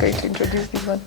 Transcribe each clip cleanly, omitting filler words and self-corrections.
going to introduce this one?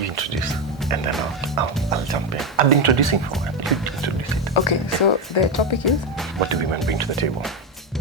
You introduce, and then I'll jump in. I've been introducing for a while. You introduce it. Okay, so the topic is? What do women bring to the table?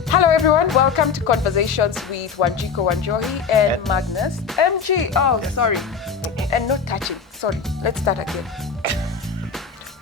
Hello everyone, welcome to Conversations with Wanjiku, Wanjohi and Magnus. MG, sorry. And not touching, sorry. Let's start again.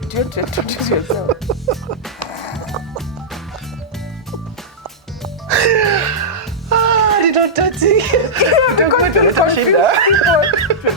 Do you want to introduce yourself? Not touching.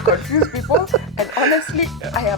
Confuse people. And honestly, I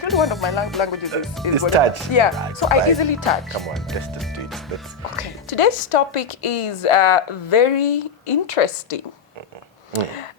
don't know, one of my languages is touch. Yeah, right, so right. I easily touch. Come on, let's just do it. Okay. Today's topic is very interesting.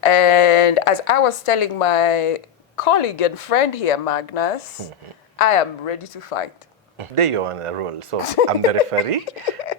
And as I was telling my colleague and friend here, Magnus, I am ready to fight. Today you're on a roll, so I'm the referee,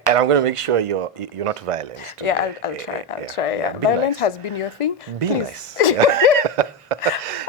and I'm going to make sure you're not violent. Today. Yeah, I'll try. I'll try. Yeah. Violence has been your thing. Be Please. nice. Yeah.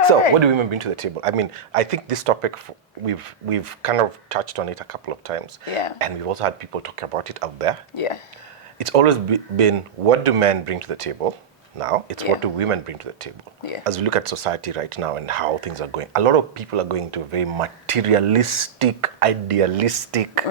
So, right. what do women bring to the table? I mean, I think this topic we've kind of touched on it a couple of times. Yeah. And we've also had people talk about it out there. Yeah. It's always been what do men bring to the table? Now it's what do women bring to the table? Yeah. As we look at society right now and how things are going, a lot of people are going to a very materialistic, idealistic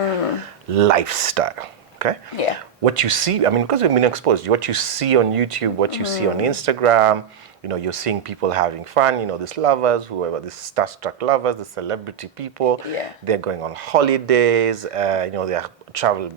lifestyle. Okay? Yeah. What you see, I mean, because we've been exposed, what you see on YouTube, what you see on Instagram, you're seeing people having fun, these lovers, whoever, these starstruck lovers, the celebrity people, they're going on holidays, they are travel,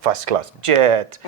first class jet,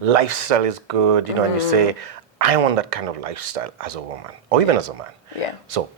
lifestyle is good, and you say, I want that kind of lifestyle as a woman, or even as a man. Yeah. So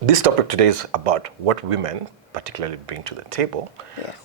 this topic today is about what women particularly bring to the table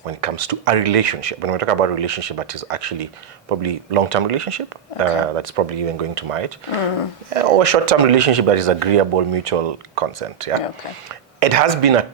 when it comes to a relationship. When we talk about a relationship, that is actually probably long-term relationship, that's probably even going to marriage, or a short-term relationship that is agreeable, mutual consent. Yeah. Okay. It has been a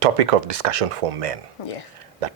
topic of discussion for men. Yeah. That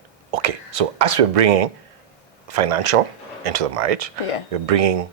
so as we're bringing financial into the marriage, we're bringing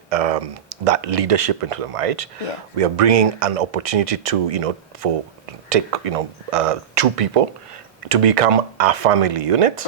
that leadership into the marriage. Yeah. We are bringing an opportunity to take two people to become a family unit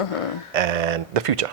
and the future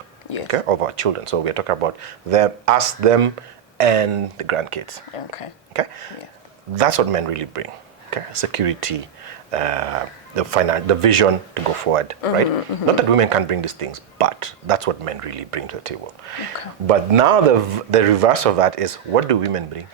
of our children. So we're talking about them, and the grandkids. Okay. Okay. Yeah. That's what men really bring. Okay. Security, the vision to go forward, right? Not that women can't bring these things, but that's what men really bring to the table. Okay. But now the reverse of that is, what do women bring?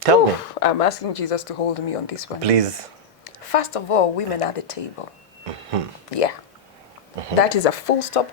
Tell me. I'm asking Jesus to hold me on this one. Please. First of all, women are the table. Yeah. That is a full stop,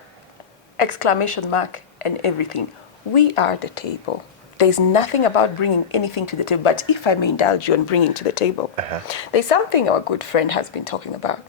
exclamation mark, and everything. We are the table. There's nothing about bringing anything to the table, but if I may indulge you on bringing to the table, there's something our good friend has been talking about.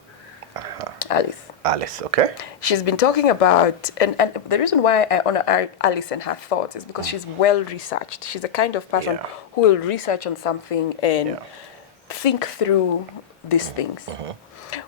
Alice, okay. She's been talking about, and the reason why I honor Alice and her thoughts is because she's well researched. She's the kind of person who will research on something and think through these things.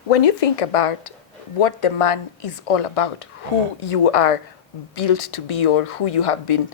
When you think about what the man is all about, who you are built to be or who you have been,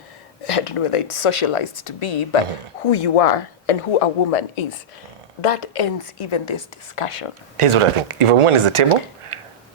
I don't know whether it's socialized to be, but who you are and who a woman is, that ends even this discussion. Here's what I think. If a woman is the table,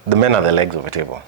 the men are the legs of a table.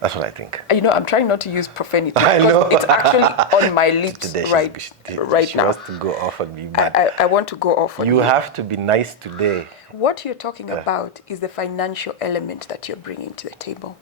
That's what I think. I'm trying not to use profanity. I know. It's actually on my lips today right she now. wants to go off on me. But I want to go off on you. You have to be nice today. What you're talking about is the financial element that you're bringing to the table.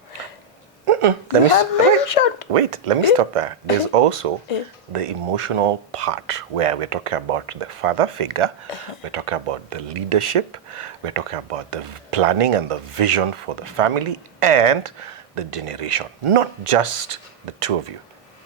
Let me stop there. There's also the emotional part where we're talking about the father figure, we're talking about the leadership, we're talking about the planning and the vision for the family and the generation. Not just the two of you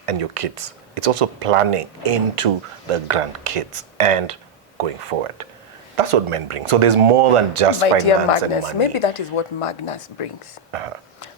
and your kids. It's also planning into the grandkids and going forward. That's what men bring. So there's more than just finance dear Magnus, and money. maybe that is what Magnus brings.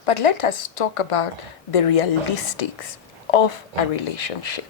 But let us talk about the realistics of a relationship,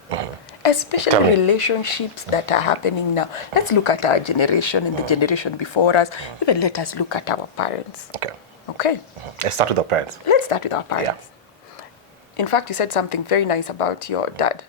especially relationships that are happening now. Let's look at our generation and the generation before us. Even let us look at our parents. Okay. Let's start with our parents. Let's start with our parents. In fact, you said something very nice about your dad.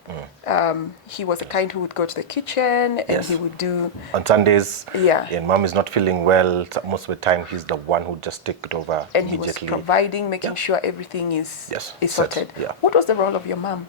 He was the kind who would go to the kitchen and he would do... On Sundays, yeah. And mom is not feeling well, most of the time he's the one who just take it over and immediately. He was providing, making sure everything is sorted. Yeah. What was the role of your mom?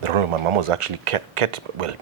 The role of my mom was actually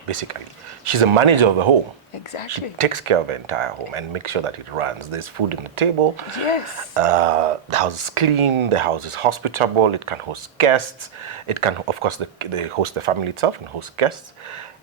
basically, she's a manager of the home. Exactly. She takes care of the entire home and makes sure that it runs. There's food on the table. Yes. The house is clean. The house is hospitable. It can host guests. It can, of course, they host the family itself and host guests.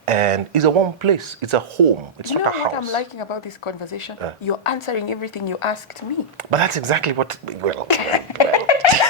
And it's a warm place. It's a home. It's not a house. You know what I'm liking about this conversation? You're answering everything you asked me. But that's exactly what, well.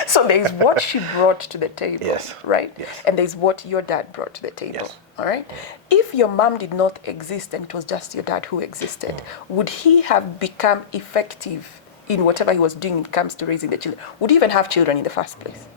So there's what she brought to the table, yes. right? Yes. And there's what your dad brought to the table, yes. all right? If your mom did not exist and it was just your dad who existed, would he have become effective in whatever he was doing when it comes to raising the children? Would he even have children in the first place?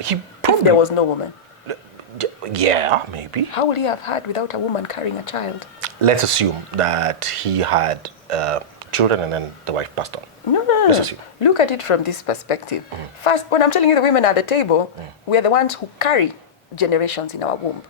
He probably, if there was no woman? Yeah, maybe. How would he have had without a woman carrying a child? Let's assume that he had children and then the wife passed on. No. Let's assume. Look at it from this perspective. First, when I'm telling you the women at the table, we're the ones who carry generations in our womb.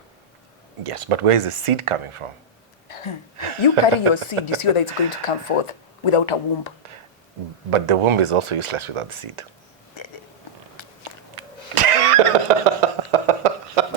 Yes, but where is the seed coming from? You carry your seed, you see whether it's going to come forth without a womb. But the womb is also useless without the seed.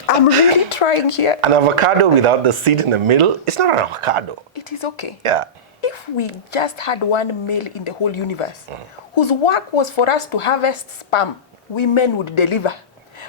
I'm really trying here. An avocado without the seed in the middle, it's not an avocado. It is okay. Yeah. If we just had one male in the whole universe, whose work was for us to harvest sperm, women would deliver.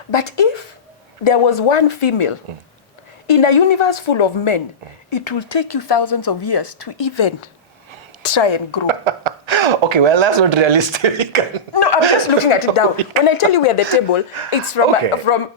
But if there was one female, in a universe full of men, it will take you thousands of years to even try and grow. Okay, well, that's not realistic. No, I'm just looking at it down. When I tell you we're at the table, it's from from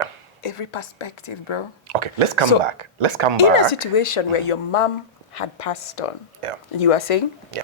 every perspective, bro. Okay, let's come back. Let's come back. In a situation where your mom had passed on, you are saying? Yeah.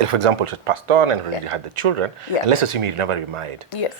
If, for example, she had passed on and already had the children, and let's assume he never remarried. Yes.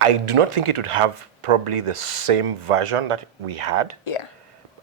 I do not think it would have probably the same version that we had. Yeah.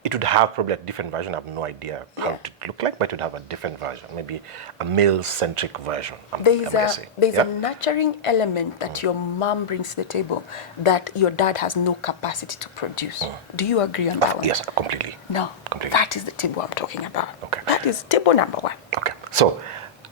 It would have probably a different version. I have no idea how it would look like, but it would have a different version, maybe a male-centric version, I'm guessing. There's a nurturing element that your mom brings to the table that your dad has no capacity to produce. Do you agree on that one? Yes, completely. No, completely. That is the table I'm talking about. Okay. That is table number one. Okay. So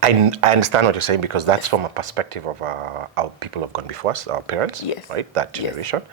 I understand what you're saying because that's from a perspective of our people who have gone before us, our parents, right? That generation. Yes.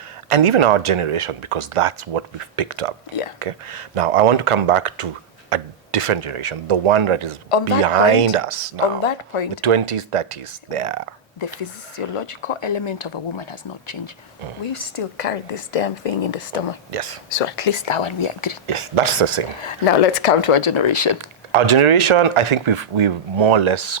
And even our generation, because that's what we've picked up. Yeah. Okay. Now, I want to come back to a different generation, the one that is behind us now. On that point, the 20s, 30s, there. The physiological element of a woman has not changed. We still carry this damn thing in the stomach. Yes. So at least that one we agree. Yes, that's the same. Now let's come to our generation. Our generation, I think we've more or less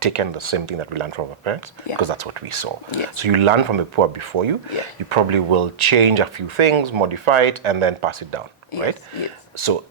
taken the same thing that we learned from our parents because that's what we saw. Yes. So you learn from the poor before you. Yeah. You probably will change a few things, modify it, and then pass it down, right? Yes. So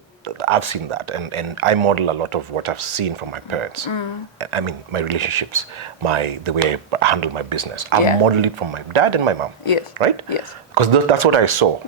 I've seen that, and I model a lot of what I've seen from my parents. I mean, my relationships, the way I handle my business. I modeled it from my dad and my mom. Yes. Right? Yes. Because that's what I saw.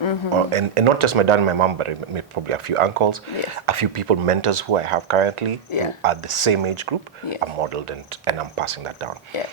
And not just my dad and my mom, but probably a few uncles, a few people, mentors who I have currently who are the same age group. I modeled and I'm passing that down. Yeah.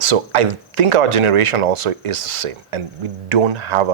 So I think our generation also is the same. And we don't have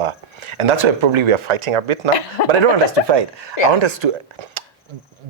and that's why probably we are fighting a bit now. But I don't want us to fight. I want us to,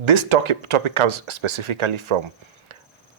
this topic comes specifically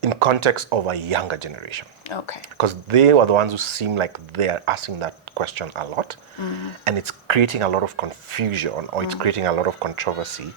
in context of a younger generation. Okay. Because they are the ones who seem like they are asking that question a lot. And it's creating a lot of confusion or it's creating a lot of controversy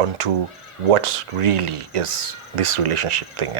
onto what really is this relationship thing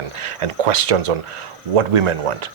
and questions on what women want.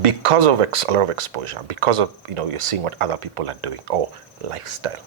Because of a lot of exposure, because of, you're seeing what other people are doing, or lifestyle,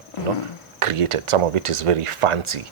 created. Some of it is very fancy,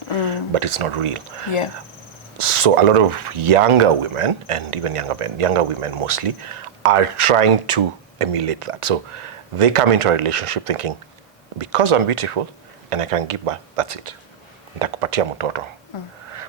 but it's not real. Yeah. So a lot of younger women, and even younger men, younger women mostly, are trying to emulate that. So they come into a relationship thinking, because I'm beautiful and I can give birth, that's it. Nitakupatia mtoto.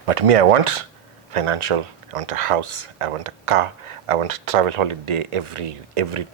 But me, I want financial, I want a house, I want a car, I want to travel holiday every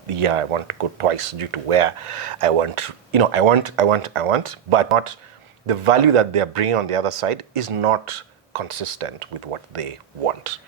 year, I want to go twice due to where I want, I want, but not the value that they're bringing on the other side is not consistent with what they want.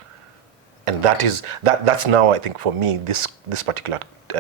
And that's now, I think, for me, this particular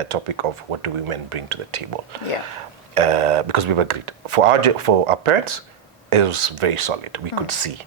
topic of what do women bring to the table. Yeah. Because we've agreed. For our parents, it was very solid. We could see.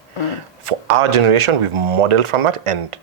For our generation, we've modeled from that, and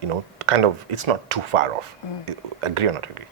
kind of, it's not too far off. Agree or not agree?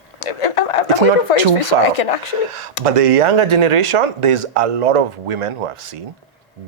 it's not for too it, far. I can actually. But the younger generation, there's a lot of women who I've seen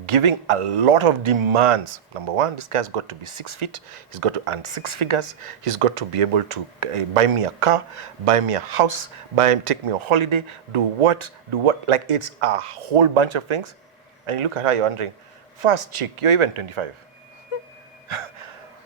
giving a lot of demands. Number one, this guy's got to be 6 feet. He's got to earn 6 figures. He's got to be able to buy me a car, buy me a house, take me on holiday, do what. Like, it's a whole bunch of things. And you look at her, you're wondering, first chick, you're even 25.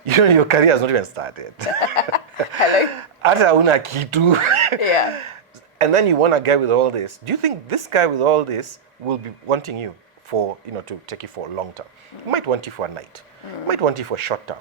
Your career has not even started. Hello? Ata una kitu. Yeah. And then you want a guy with all this. Do you think this guy with all this will be wanting you for, to take you for a long term? He might want you for a night. He might want you for a short term,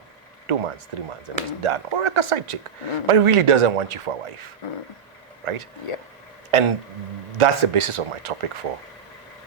2 months, 3 months, and it's done. Or like a side chick. But he really doesn't want you for a wife. Right? Yeah. And that's the basis of my topic for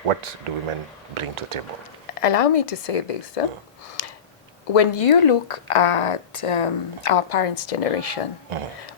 what do women bring to the table. Allow me to say this. When you look at our parents' generation,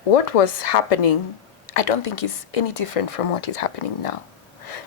what was happening, I don't think is any different from what is happening now.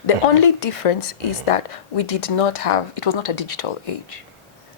The only difference is that it was not a digital age.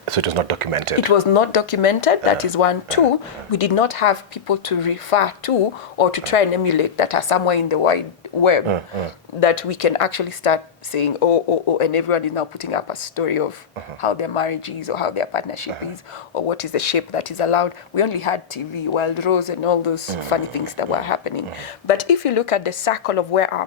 So it was not documented. It was not documented, that is one. Two, we did not have people to refer to or to try and emulate that are somewhere in the wide web that we can actually start saying, oh, and everyone is now putting up a story of how their marriage is or how their partnership is or what is the shape that is allowed. We only had TV, Wild Rose, and all those funny things that were happening. But if you look at the circle of where our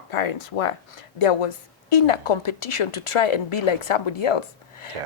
parents were, there was inner competition to try and be like somebody else.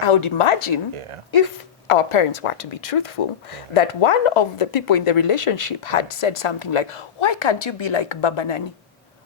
I would imagine if our parents were to be truthful, that one of the people in the relationship had said something like, why can't you be like Baba Nani?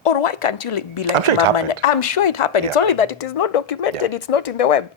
Or why can't you be like Mama Nani? I'm sure it happened. It's only that it is not documented. It's not in the web.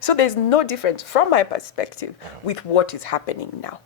So there's no difference from my perspective with what is happening now.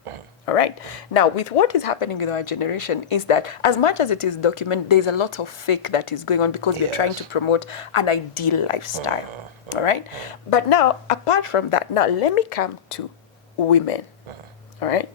All right. Now, with what is happening with our generation is that as much as it is documented, there's a lot of fake that is going on because we're trying to promote an ideal lifestyle. All right. But now, apart from that, now let me come to women. All right.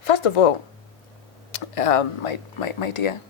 First of all, my dear,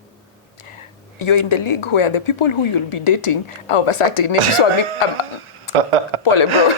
you're in the league where the people who you'll be dating are of a certain age. So Paul, bro.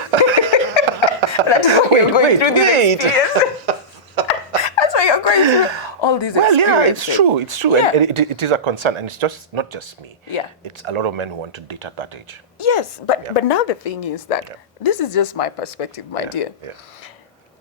That is why you're going through this experience. That's why you're going through all these experiences. Well, yeah, it's true. It's true. Yeah. And it is a concern. And it's just not just me. Yeah. It's a lot of men who want to date at that age. Yes, but now the thing is that this is just my perspective, my dear. Yeah.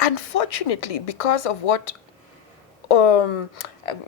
Unfortunately, because of what we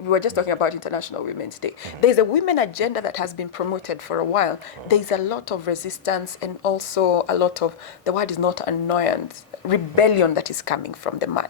were just talking about International Women's Day, there's a women agenda that has been promoted for a while. There's a lot of resistance and also a lot of, the word is not annoyance, rebellion that is coming from the man.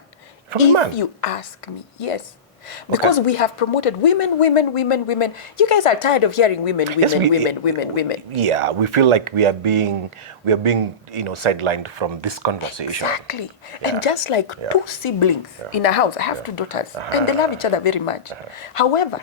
If you ask me, yes. Because we have promoted women. You guys are tired of hearing women. Yeah, we feel like we are being sidelined from this conversation. Exactly. Yeah. And just like two siblings in a house, I have two daughters, and they love each other very much. However,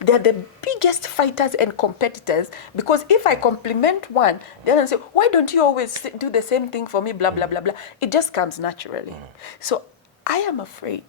they're the biggest fighters and competitors because if I compliment one, the other say, why don't you always do the same thing for me, blah, blah, blah, blah. It just comes naturally. So I am afraid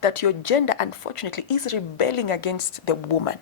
that your gender, unfortunately, is rebelling against the woman.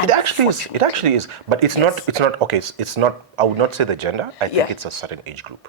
It actually is. But it's not, it's not, I would not say the gender. I think it's a certain age group.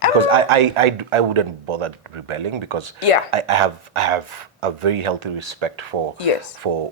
Because I wouldn't bother rebelling because I have a very healthy respect for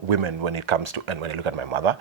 women when it comes to, and when I look at my mother,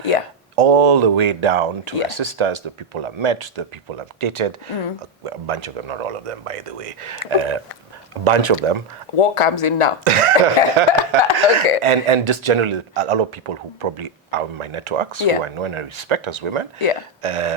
all the way down to her sisters, the people I've met, the people I've dated, a bunch of them, not all of them, by the way. A bunch of them. War comes in now. Okay. And just generally, a lot of people who probably are in my networks, who I know and I respect as women,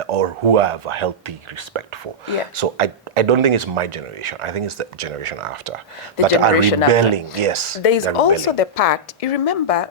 or who I have a healthy respect for. So I don't think it's my generation. I think it's the generation after. The generation are rebelling, after. Yes. There is also the part, you remember,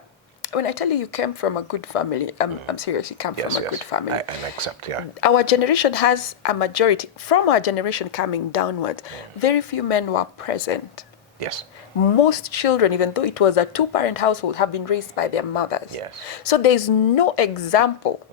when I tell you came from a good family, I'm serious, you come from a good family. I accept, Our generation has a majority. From our generation coming downwards, very few men were present. Yes. Most children, even though it was a two-parent household, have been raised by their mothers. Yes. So there's no example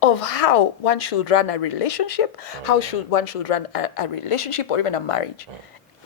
of how one should run a relationship, how one should run a relationship or even a marriage.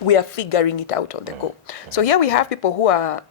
We are figuring it out on the go. So here we have people who are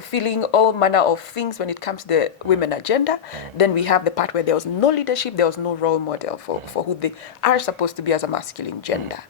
feeling all manner of things when it comes to the women agenda. Then we have the part where there was no leadership, there was no role model for who they are supposed to be as a masculine gender.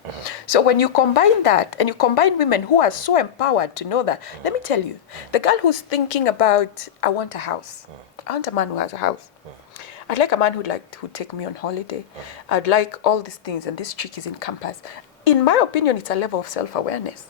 So when you combine that, and you combine women who are so empowered to know that, let me tell you, the girl who's thinking about, I want a house, I want a man who has a house. I'd like a man who'd take me on holiday. I'd like all these things, and this chick is in campus. In my opinion, it's a level of self-awareness.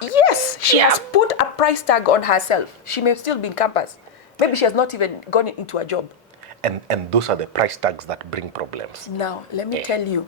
Yes, she has put a price tag on herself. She may still be in campus. Maybe she has not even gone into a job. And those are the price tags that bring problems. Now, let me tell you,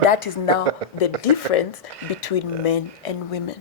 that is now the difference between men and women.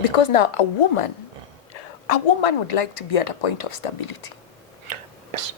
Because now a woman would like to be at a point of stability. Yes.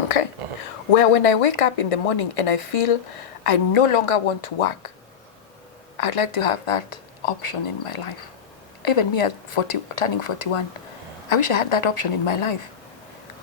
Okay? Where when I wake up in the morning and I feel I no longer want to work, I'd like to have that option in my life. Even me at turning 41, I wish I had that option in my life.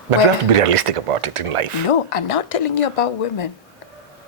But you have to be realistic about it in life. No, I'm now telling you about women.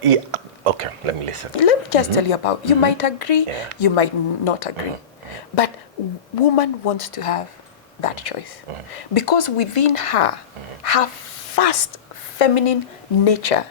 Yeah. Okay, let me listen. Let me just tell you about, you might agree, you might not agree. But woman wants to have that choice. Because within her, her first feminine nature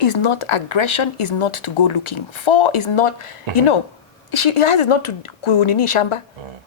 is not aggression, is not to go looking for, is not, you know, she has is not to kunini shamba,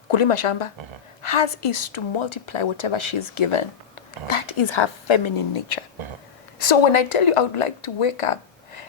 kulima shamba. Hers is to multiply whatever she's given. That is her feminine nature. So when I tell you I would like to wake up,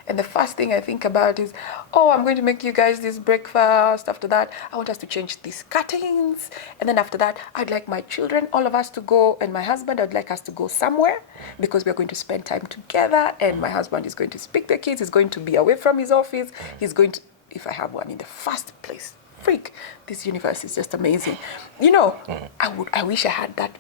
and the first thing I think about is, oh, I'm going to make you guys this breakfast. After that, I want us to change these curtains. And then after that, I'd like my children, all of us to go, and my husband, I'd like us to go somewhere because we're going to spend time together. And my husband is going to speak to the kids. He's going to be away from his office. He's going to, if I have one in the first place, freak, this universe is just amazing. You know, I wish I had that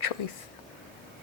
choice.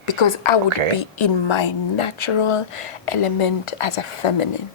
Because I would be in my natural element as a feminine.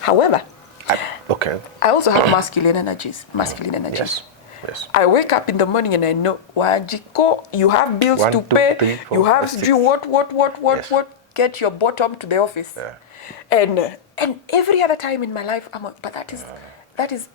However, I also have masculine energies. Yes. Yes. I wake up in the morning and I know, Wanjiku, you have bills to pay. 3, 4, you have to do what? Get your bottom to the office. Yeah. And every other time in my life, but that is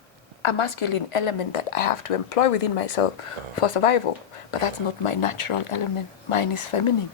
a masculine element that I have to employ within myself for survival. But that's not my natural element. Mine is feminine.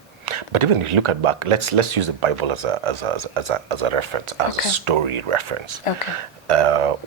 But even if you look at back, let's use the Bible as a reference, as a story reference. Okay.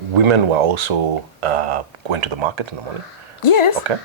Women were also went to the market in the morning. Yes. Okay.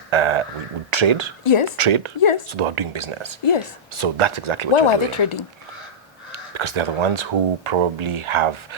We would trade. Yes. Trade. Yes. So they were doing business. Yes. So that's exactly what. Why you're were doing. they trading? Because they're the ones who probably have.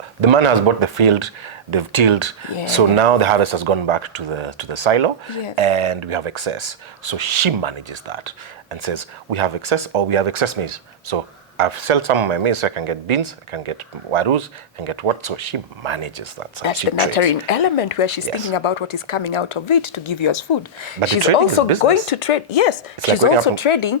The man has bought the field. They've tilled. Yes. So now the harvest has gone back to the silo, yes. and we have excess. So she manages that and says, we have excess, or we have excess maize. So I've sold some of my maize so I can get beans, I can get warus, I can get what. So she manages that. So that's the nurturing element where she's thinking about what is coming out of it to give you as food. But she's also going to trade. Yes, it's she's like also trading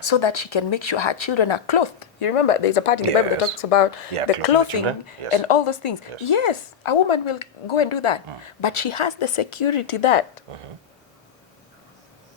so that she can make sure her children are clothed. You remember there's a part in the Bible that talks about the clothing and all those things. Yes, a woman will go and do that. But she has the security that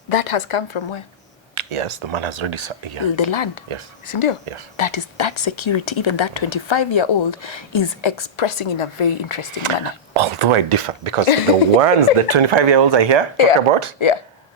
that has come from where? Yes, the man has already the land. Yes. Sindio? Yes. That is that security, even that 25-year-old is expressing in a very interesting manner. Although I differ, because the ones, the 25-years I hear talk about,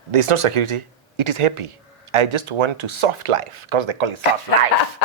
there's no security. It is happy. I just want to soft life, because they call it soft life.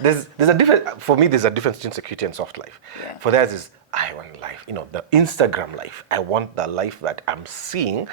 there's a difference, for me, there's a difference between security and soft life. Yeah. For theirs is, I want life, the Instagram life. I want the life that I'm seeing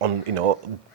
on,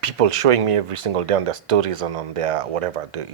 people showing me every single day on their stories and on their whatever, the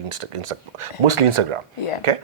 mostly Instagram. Yeah. Okay?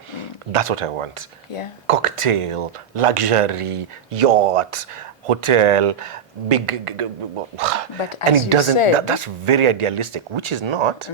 That's what I want. Yeah. Cocktail, luxury, yacht, hotel, big. But and it doesn't. That's very idealistic, which is not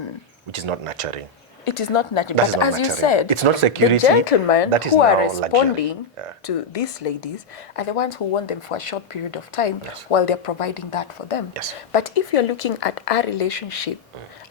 nurturing. It is not natural. But as you said, it's not security. The gentlemen who are responding luxury. to these ladies are the ones who want them for a short period of time while they're providing that for them. Yes. But if you're looking at a relationship,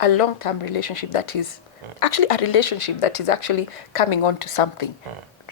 a long-term relationship that is actually a relationship that is actually coming on to something,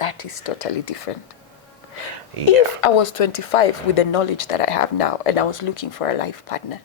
that is totally different. Yeah. If I was 25 with the knowledge that I have now and I was looking for a life partner,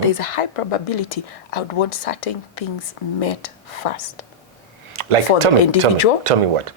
there's a high probability I would want certain things met first. Like for the individual. Tell me what.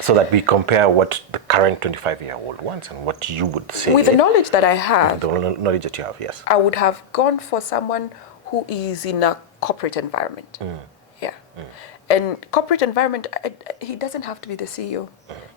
So that we compare what the current 25-year-old wants and what you would say. With the knowledge that I have. The knowledge that you have, yes. I would have gone for someone who is in a corporate environment. Yeah. And corporate environment, he doesn't have to be the CEO.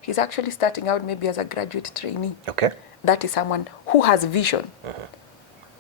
He's actually starting out maybe as a graduate trainee. Okay. That is someone who has vision.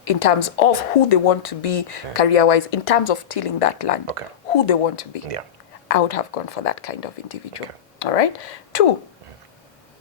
In terms of who they want to be career-wise, in terms of tilling that land, who they want to be, Yeah. I would have gone for that kind of individual. Okay. All right. 2,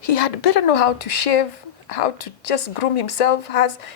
he had better know how to shave, how to just groom himself,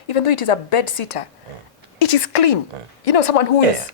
even though it is a bed sitter, it is clean. You know, someone who is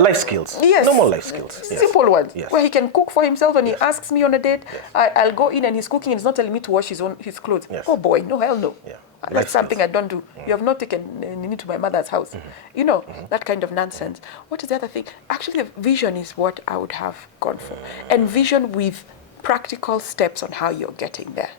life skills. Yes. Normal life skills. Simple ones. Yes. Where he can cook for himself when Yes. he asks me on a date. Yes. I'll go in and he's cooking and he's not telling me to wash his clothes. Yes. Oh boy, no, hell no. Yeah. That's Life something skills. I don't do. You have not taken me to my mother's house. You know, that kind of nonsense. What is the other thing? Actually, the vision is what I would have gone for. And vision with practical steps on how you're getting there.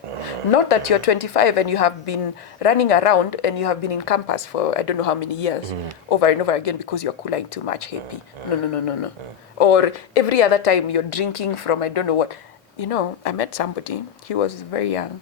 Not that you're 25 and you have been running around and you have been in campus for I don't know how many years over and over again because you're cooling too much happy. No. Or every other time you're drinking from I don't know what. You know, I met somebody, he was very young,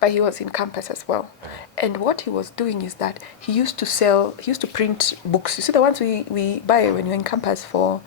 but he was in campus as well. And what he was doing is that he used to print books. You see the ones we buy when you're in campus for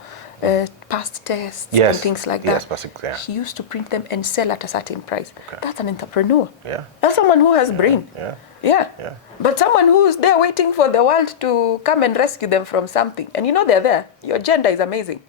past tests and things like that. Yes, past exams. He used to print them and sell at a certain price. Okay. That's an entrepreneur. Yeah. That's someone who has brain. Yeah. But someone who's there waiting for the world to come and rescue them from something. And you know they're there. Your gender is amazing.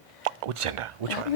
Which gender? Which one?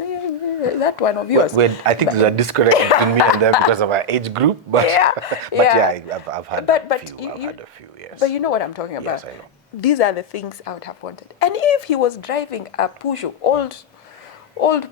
That one of yours. I think there's a disconnect between me and them because of our age group. But I've had a few. I've had a few, yes. But you know what I'm talking about. Yes, I know. These are the things I would have wanted. And if he was driving a Peugeot, old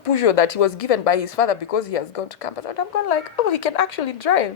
Peugeot that he was given by his father because he has gone to campus, I would have gone like, oh, he can actually drive.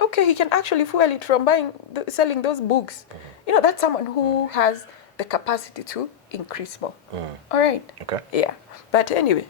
Okay, he can actually fuel it from selling those books. You know, that's someone who has the capacity to increase more. All right. Okay. Yeah. But anyway,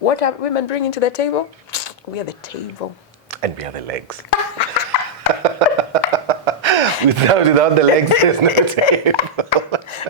what are women bringing to the table? We are the table. And we are the legs. Without the legs, there's no table.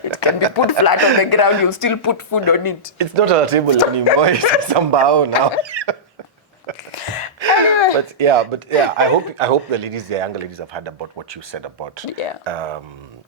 It can be put flat on the ground, you'll still put food on it. It's not on a table anymore, it's some bow now. But yeah, I hope the younger ladies have heard about what you said about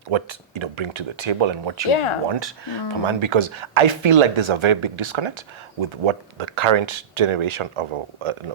what bring to the table and what you want from a man, because I feel like there's a very big disconnect with what the current generation of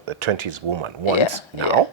the 20s woman wants now.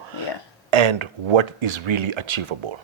And what is really achievable.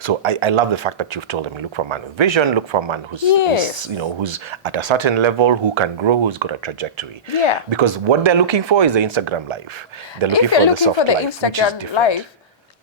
So I love the fact that you've told them, look for a man with vision, look for a man who's at a certain level, who can grow, who's got a trajectory. Yeah. Because what they're looking for is the Instagram life. They're looking for the soft life, which is different.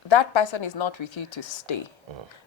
That person is not with you to stay.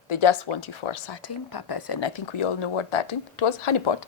They just want you for a certain purpose. And I think we all know what that is. It was honeypot.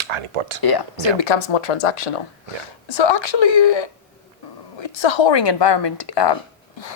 Honeypot. Yeah. So it becomes more transactional. Yeah. So actually, it's a whoring environment.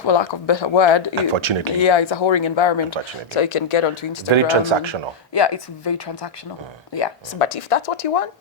For lack of a better word. Unfortunately. Yeah, it's a whoring environment. Unfortunately. So you can get onto Instagram. Very transactional. Yeah, it's very transactional. Yeah. So, but if that's what you want,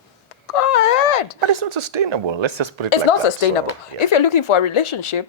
go ahead. But it's not sustainable. Let's just put it like that. It's not sustainable. So, if you're looking for a relationship,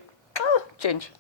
change.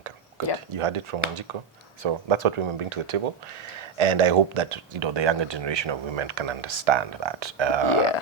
Okay, good. Yeah. You heard it from Wanjiku. So that's what women bring to the table. And I hope that the younger generation of women can understand that.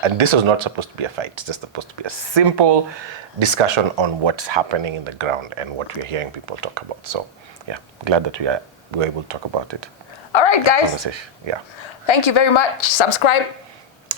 And this is not supposed to be a fight. It's just supposed to be a simple discussion on what's happening in the ground and what we're hearing people talk about. So, yeah, glad that we were able to talk about it. All right, guys. Conversation. Yeah. Thank you very much. Subscribe.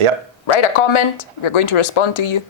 Yep. Write a comment. We're going to respond to you.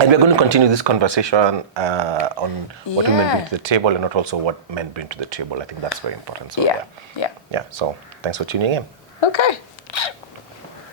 And we're going to continue this conversation on what women bring to the table and not also what men bring to the table. I think that's very important. So, yeah. So thanks for tuning in. Okay.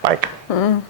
Bye.